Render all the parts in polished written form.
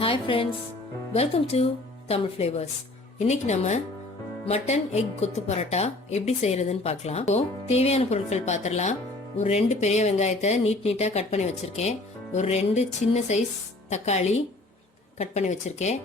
Hi friends, welcome to Tamil flavours. இன்னைக்கு நம்ம mutton egg கொத்து பரோட்டா எப்படி செய்யறதுன்னு பார்க்கலாம். இப்போ தேவையான பொருட்கள் பார்த்துடலாம். ஒரு 2 பெரிய வெங்காயத்தை நீட்டா கட் பண்ணி வச்சிருக்கேன். ஒரு 2 சின்ன சைஸ் தக்காளி கட் பண்ணி வச்சிருக்கேன்.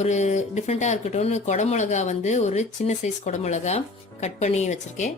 ஒரு டிஃப்ரெண்டா இருக்கட்டும்னு குடமிளகா ஒரு சின்ன சைஸ் குடமிளகா கட் பண்ணி வச்சிருக்கேன்.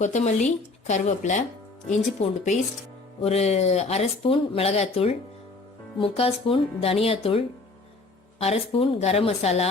கொத்தமல்லி, கருவேப்பிலை, இஞ்சி பூண்டு பேஸ்ட், ஒரு 1/2 ஸ்பூன் மிளகாத்தூள், 3/4 ஸ்பூன் தனியாத்தூள், 1/2 ஸ்பூன் கரம் மசாலா,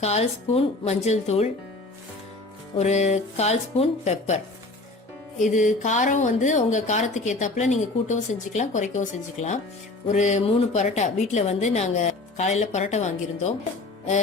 1/4 ஸ்பூன் மஞ்சள் தூள், ஒரு 1/4 ஸ்பூன் பெப்பர். இது காரம் உங்க காரத்துக்கு ஏத்தாப்புல நீங்க கூட்டவும் செஞ்சுக்கலாம், குறைக்கவும் செஞ்சுக்கலாம். ஒரு 3 பரோட்டா வீட்டுல நாங்க காலையில பரோட்டா வாங்கியிருந்தோம்.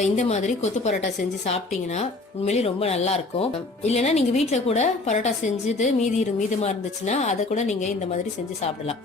இந்த மாதிரி கொத்து பரோட்டா செஞ்சு சாப்பிட்டீங்கன்னா உண்மையிலேயே ரொம்ப நல்லா இருக்கும். இல்லைன்னா நீங்க வீட்டுல கூட பரோட்டா செஞ்சது மீதமா இருந்துச்சுன்னா அதை கூட நீங்க இந்த மாதிரி செஞ்சு சாப்பிடலாம்.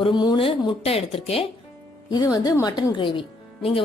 ஒரு 3 முட்டை எடுத்திருக்கேன். இது மட்டன் கிரேவி. நீங்க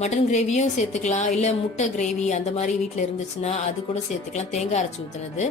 மட்டன் கிரேவியும் சேர்த்துக்கலாம், இல்ல முட்டை கிரேவி அந்த மாதிரி வீட்டுல இருந்துச்சுன்னா அது கூட சேர்த்துக்கலாம், தேங்காய் அரைச்சு ஊத்துனது.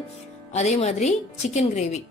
அதே மாதிரி சிக்கன் கிரேவி,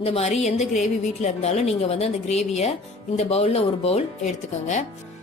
இந்த மாதிரி எந்த கிரேவி வீட்டுல இருந்தாலும் நீங்க அந்த கிரேவிய இந்த பவுல்ல ஒரு பவுல் எடுத்துக்கோங்க.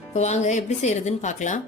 இப்போ வாங்க எப்படி செய்யறதுன்னு பார்க்கலாம்.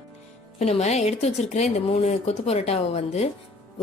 இப்போ நம்ம எடுத்து வச்சிருக்கிற இந்த 3 கொத்து பரோட்டாவை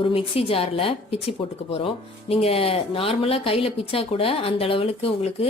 ஒரு மிக்சி ஜார்ல பிச்சு போட்டுக்க போறோம். நீங்க நார்மலா கையில பிச்சா கூட அந்த அளவுக்கு உங்களுக்கு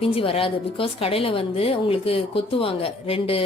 பிஞ்சு வராது. பிகாஸ் கடையில உங்களுக்கு கொத்துவாங்க, 2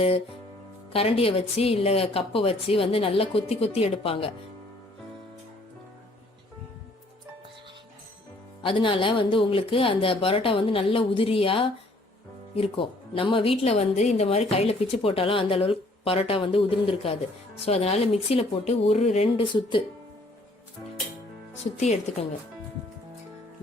கரண்டிய வச்சு இல்ல கப்பை வச்சு நல்லா கொத்தி கொத்தி எடுப்பாங்க. அதனால உங்களுக்கு அந்த பரோட்டா நல்ல உதிரியா இருக்கும். நம்ம வீட்டுல இந்த மாதிரி கையில பிச்சு போட்டாலும் அந்த அளவுக்கு பரோட்டா உதிர்ந்திருக்காது. ஸோ அதனால மிக்சியில போட்டு ஒரு 2 சுத்தி எடுத்துக்கோங்க.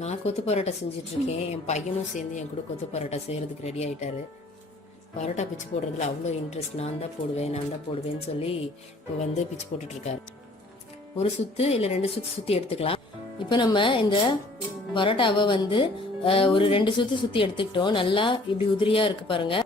நான் கொத்து பரோட்டா செஞ்சிட்டு இருக்கேன். என் பையனும் சேர்ந்து என் கூட கொத்து பரோட்டா செய்யறதுக்கு ரெடி ஆயிட்டாரு. பரோட்டா பிச்சு போடுறதுல அவ்வளோ இன்ட்ரெஸ்ட். நான் தான் போடுவேன்னு சொல்லி இப்போ பிச்சு போட்டுட்டு இருக்காரு. ஒரு சுத்து இல்ல 2 சுத்தி எடுத்துக்கலாம். இப்ப நம்ம இந்த பரோட்டாவை ஒரு 2 சுத்தி எடுத்துக்கிட்டோம். நல்லா இப்படி உதிரியா இருக்கு பாருங்க.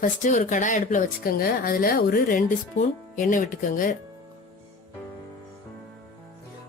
ஃபர்ஸ்ட் ஒரு கடாய் அடுப்புல வச்சுக்கோங்க. அதுல ஒரு 2 ஸ்பூன் எண்ணெய் விட்டுக்கோங்க.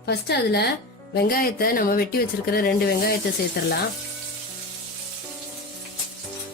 ஃபர்ஸ்ட் அதுல வெங்காயத்தை நம்ம வெட்டி வச்சிருக்கிற 2 வெங்காயத்தை சேர்த்துடலாம்.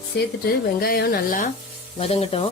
சேர்த்துட்டு வெங்காயம் நல்லா வதங்கட்டும்.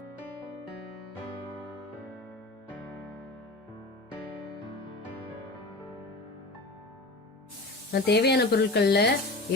நான் தேவையான பொருட்கள்ல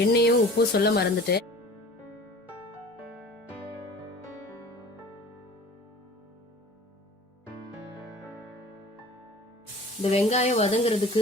எண்ணெயும் உப்பும் சொல்ல மறந்துட்டேன். இந்த வெங்காயம் வதங்குறதுக்கு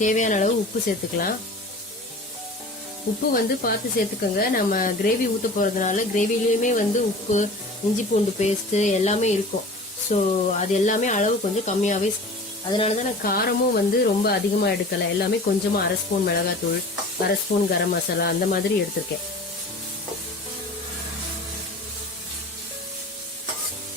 தேவையான அளவு உப்பு சேர்த்துக்கலாம். உப்பு பார்த்து சேர்த்துக்கோங்க. நம்ம கிரேவி ஊத்த போறதுனால கிரேவிலயுமே உப்பு, இஞ்சி பூண்டு பேஸ்ட் எல்லாமே இருக்கும். ஸோ அது எல்லாமே அளவு கொஞ்சம் கம்மியாவே. அதனாலதான் நான் காரமும் ரொம்ப அதிகமா எடுக்கல. எல்லாமே கொஞ்சமா 1/2 ஸ்பூன் மிளகாத்தூள், 1/2 ஸ்பூன் கரம் மசாலா அந்த மாதிரி எடுத்திருக்கேன்.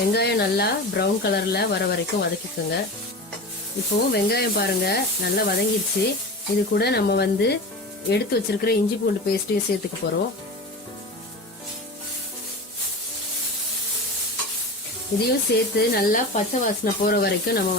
வெங்காயம் நல்லா பிரவுன் கலர்ல வர வரைக்கும் வதக்கிக்கோங்க. இப்போ வெங்காயம் பாருங்க நல்லா வதங்கிடுச்சு. இது கூட நம்ம எடுத்து வச்சிருக்கிற இஞ்சி பூண்டு பேஸ்டையும் சேர்த்துக்க போறோம். இதையும் சேர்த்து நல்லா பச்சை வாசனை போற வரைக்கும் நம்ம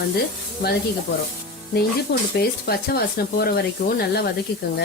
வதக்கிக்க போறோம். இந்த இஞ்சி பூண்டு பேஸ்ட் பச்சை வாசனை போற வரைக்கும் நல்லா வதக்கிக்கோங்க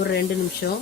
ஒரு 2 நிமிஷம்.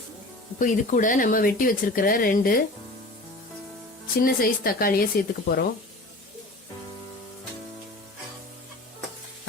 இப்போ இது கூட நம்ம வெட்டி வச்சிருக்கிற 2 சின்ன சைஸ் தக்காளியை சேர்த்துக்க போறோம்.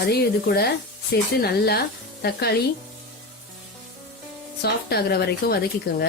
அதையும் இது கூட சேர்த்து நல்லா தக்காளி சாஃப்ட் ஆகுற வரைக்கும் வதக்கிக்கோங்க.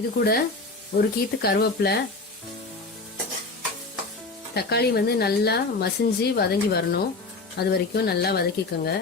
இது கூட ஒரு கீத்து கருவேப்பிலை. தக்காளி நல்லா மசிஞ்சு வதங்கி வரணும், அது வரைக்கும் நல்லா வதக்கிக்கோங்க.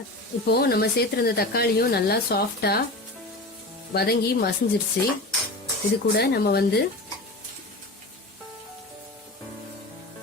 இப்போ நம்ம சேர்த்திருந்த தக்காளியும் நல்லா சாஃப்டா வதங்கி மசிஞ்சிருச்சு. இது கூட நம்ம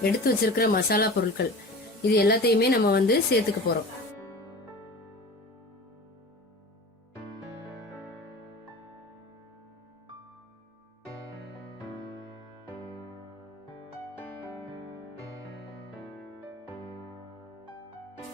எடுத்து வச்சிருக்கிற மசாலா பொருட்கள் இது எல்லாத்தையுமே நம்ம சேர்த்துக்க போறோம்.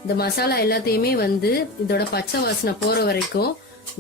இந்த மசாலா எல்லாத்தையுமே இதோட பச்சை வாசனை போற வரைக்கும்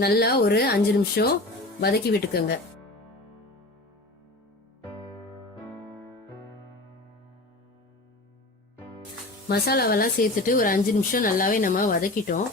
நல்லா ஒரு 5 நிமிஷம் வதக்கி விட்டுக்கோங்க. மசாலாவெல்லாம் சேர்த்துட்டு ஒரு 5 நிமிஷம் நல்லாவே நம்ம வதக்கிட்டோம்.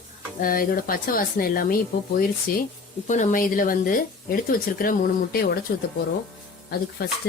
இதோட பச்சை வாசனை எல்லாமே இப்போ போயிருச்சு. இப்போ நம்ம இதுல வந்து எடுத்து வச்சிருக்கிற 3 முட்டையை உடைச்சு ஊத்த போறோம். அதுக்கு ஃபர்ஸ்ட்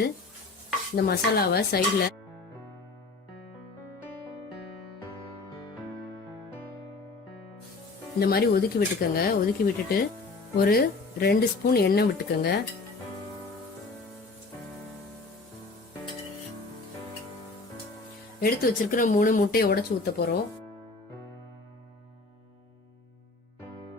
இந்த மசாலாவை சைட்ல இந்த மாதிரி ஒதுக்கி விட்டுக்கோங்க. ஒதுக்கி விட்டுட்டு ஒரு 2 ஸ்பூன் எண்ணெய் விட்டுக்கோங்க. எடுத்து வச்சிருக்கிற 3 முட்டையை உடைச்சு ஊத்த போறோம்.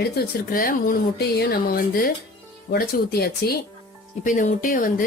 எடுத்து வச்சிருக்கிற 3 முட்டையையும் நம்ம வந்து உடைச்சு ஊத்தியாச்சு. இப்ப இந்த முட்டையை வந்து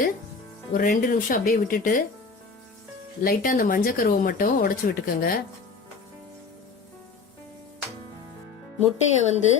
ஒரு 2 நிமிஷம் அப்படியே விட்டுட்டு லைட்டா அந்த மஞ்சள் கருவை மட்டும் உடைச்சு விட்டுக்கோங்க. முட்டைய வந்து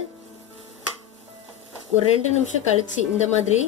ஒரு 2 நிமிஷம் கழிச்சு இந்த மாதிரி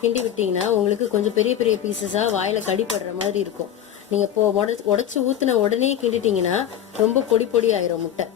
கிண்டி விட்டீங்கன்னா உங்களுக்கு கொஞ்சம் பெரிய பெரிய பீசஸா வாயில கடிப்படுற மாதிரி இருக்கும். நீங்க இப்போ உடைச்சு ஊத்துன உடனே கிண்டிட்டீங்கன்னா ரொம்ப பொடி பொடி ஆயிரும் முட்டை.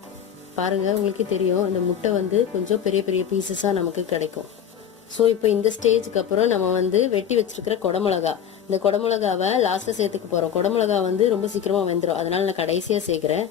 பாருங்க, உங்களுக்கு தெரியும் இந்த முட்டை வந்து கொஞ்சம் பெரிய பெரிய பீசஸா நமக்கு கிடைக்கும். ஸோ இப்போ இந்த ஸ்டேஜுக்கு அப்புறம் நம்ம வந்து வெட்டி வச்சிருக்கிற குடமிளகா, இந்த குடமிளகாவை லாஸ்ட்ல சேர்த்துக்க போறோம். குடமிளகா வந்து ரொம்ப சீக்கிரமா வெந்துடும், அதனால நான் கடைசியா சேர்க்கிறேன்.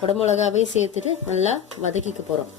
குடமிளகாவையும் சேர்த்துட்டு நல்லா வதக்கிக்க போறோம்.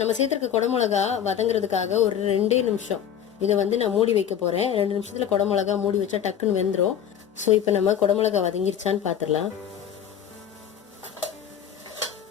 நம்ம சேர்த்திருக்க குடமிளகா வதங்குறதுக்காக ஒரு 2 நிமிஷம் இதை வந்து நான் மூடி வைக்க போறேன். 2 நிமிஷத்துல குடமிளகா மூடி வச்சா டக்குன்னு வெந்துடும். ஸோ இப்போ நம்ம குடமிளகா வதங்கிருச்சான்னு பாத்துடலாம்.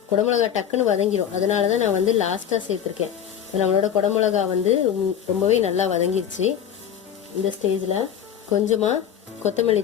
குடமிளகா டக்குன்னு வதங்கிடும், அதனாலதான் நான் வந்து லாஸ்டா சேர்த்திருக்கேன். நம்மளோட குடமிளகா வந்து ரொம்பவே நல்லா வதங்கிருச்சு. இந்த ஸ்டேஜ்ல கொஞ்சமா கொத்தமல்லி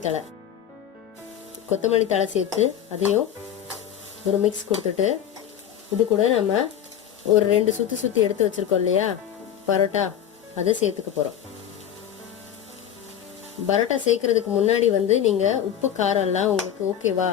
தழை சேர்த்து அதையும் ஒரு மிக்ஸ் கொடுத்துட்டு இது கூட நம்ம ஒரு 2 சுத்தி எடுத்து வச்சிருக்கோம் இல்லையா பரோட்டா, அதை சேர்த்துக்க போறோம். பரோட்டா சேர்க்கறதுக்கு முன்னாடி வந்து நீங்க உப்பு காரம் எல்லாம் உங்களுக்கு ஓகேவா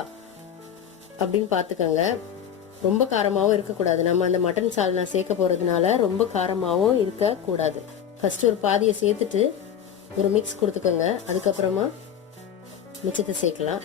அப்படின்னு பாத்துக்கோங்க. ரொம்ப காரமாவும் இருக்கக்கூடாது. நம்ம அந்த மட்டன் சால்னா சேர்க்க போறதுனால ரொம்ப காரமாவும் இருக்க கூடாது. ஃபர்ஸ்ட் ஒரு பாதியை சேர்த்துட்டு ஒரு மிக்ஸ் கொடுத்துக்கோங்க. அதுக்கப்புறமா மிச்சத்தை சேர்க்கலாம்.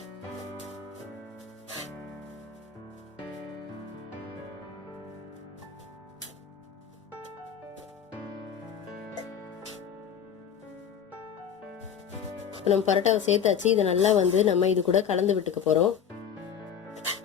நம்ம பரோட்டாவை சேர்த்தாச்சு. இதை நல்லா வந்து நம்ம இது கூட கலந்து விட்டுக்க போறோம்.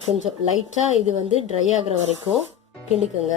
கொஞ்சம் லைட்டா இது வந்து ட்ரை ஆகுற வரைக்கும் கிண்டிக்கோங்க.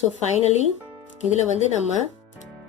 ஸோ ஃபைனலி இதுல வந்து நம்ம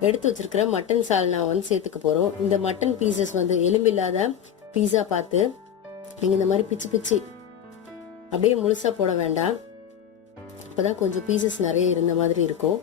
எடுத்து வச்சிருக்கிற மட்டன் சால்னா வந்து சேர்த்துக்க போறோம். இந்த மட்டன் பீசஸ் வந்து எலும்பில்லாத பீஸா பார்த்து நீங்க இந்த மாதிரி பிச்சு அப்படியே முழுசா போட வேண்டாம். அப்பதான் கொஞ்சம் பீசஸ் நிறைய இருந்த மாதிரி இருக்கும்.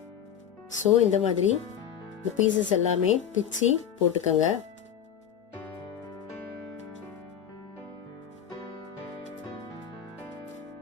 ஸோ இந்த மாதிரி இந்த பீசஸ் எல்லாமே பிச்சு போட்டுக்கோங்க.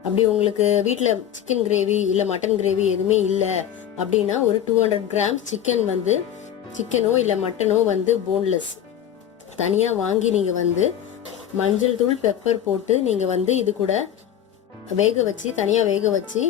அப்படி உங்களுக்கு வீட்டுல சிக்கன் கிரேவி இல்ல மட்டன் கிரேவி எதுவுமே இல்ல அப்படின்னா ஒரு 200 கிராம் சிக்கன் வந்து சிக்கனோ இல்ல மட்டனோ வந்து போன்லெஸ் தனியா வாங்கி நீங்க வந்து மஞ்சள் தூள் பெப்பர் போட்டு நீங்க வந்து இது கூட தனியா வேக வச்சு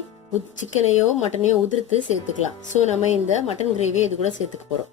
சிக்கனையோ மட்டனையோ உதிர்த்து சேர்த்துக்கலாம். சோ நம்ம இந்த மட்டன் கிரேவியை இது கூட சேர்த்துக்க போறோம்.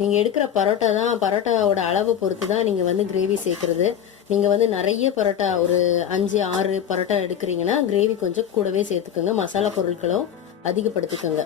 நீங்க எடுக்கிற பரோட்டாவோட அளவை பொறுத்து தான் நீங்க வந்து கிரேவி சேர்க்கறது. நீங்க வந்து நிறைய பரோட்டா ஒரு 5-6 பரோட்டா எடுக்கிறீங்கன்னா கிரேவி கொஞ்சம் கூடவே சேர்த்துக்கோங்க. மசாலா பொருட்களும் அதிகப்படுத்திக்கோங்க.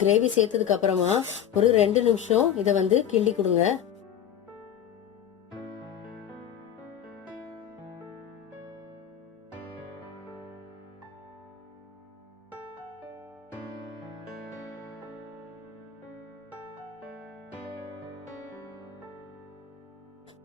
கிரேவி சேர்த்ததுக்கு அப்புறமா ஒரு 2 நிமிஷம் இதை வந்து கிண்டி கொடுங்க.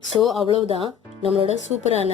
ஸோ அவ்வளவுதான், நம்மளோட சூப்பரான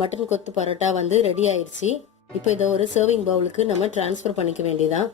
மட்டன் கொத்து பரோட்டா வந்து ரெடி ஆயிடுச்சு. இப்போ இதை ஒரு சர்விங் பவுலுக்கு நம்ம டிரான்ஸ்ஃபர் பண்ணிக்க வேண்டியதான்.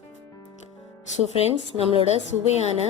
ஸோ ஃப்ரெண்ட்ஸ், நம்மளோட சுவையான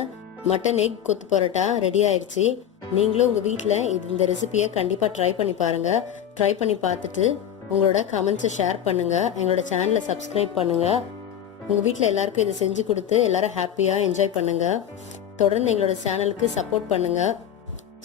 மட்டன் எக் கொத்து பரோட்டா ரெடி ஆயிடுச்சு. நீங்களும் உங்கள் வீட்டில் இந்த ரெசிபியை கண்டிப்பாக ட்ரை பண்ணி பாருங்கள். ட்ரை பண்ணி பார்த்துட்டு உங்களோட கமெண்ட்ஸை ஷேர் பண்ணுங்கள். எங்களோட சேனலை சப்ஸ்கிரைப் பண்ணுங்கள். உங்கள் வீட்டில் எல்லாருக்கும் இதை செஞ்சு கொடுத்து எல்லாரும் ஹாப்பியாக என்ஜாய் பண்ணுங்கள். தொடர்ந்து எங்களோட சேனலுக்கு சப்போர்ட் பண்ணுங்கள்.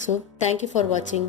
ஸோ தேங்க்யூ ஃபார் வாட்சிங்.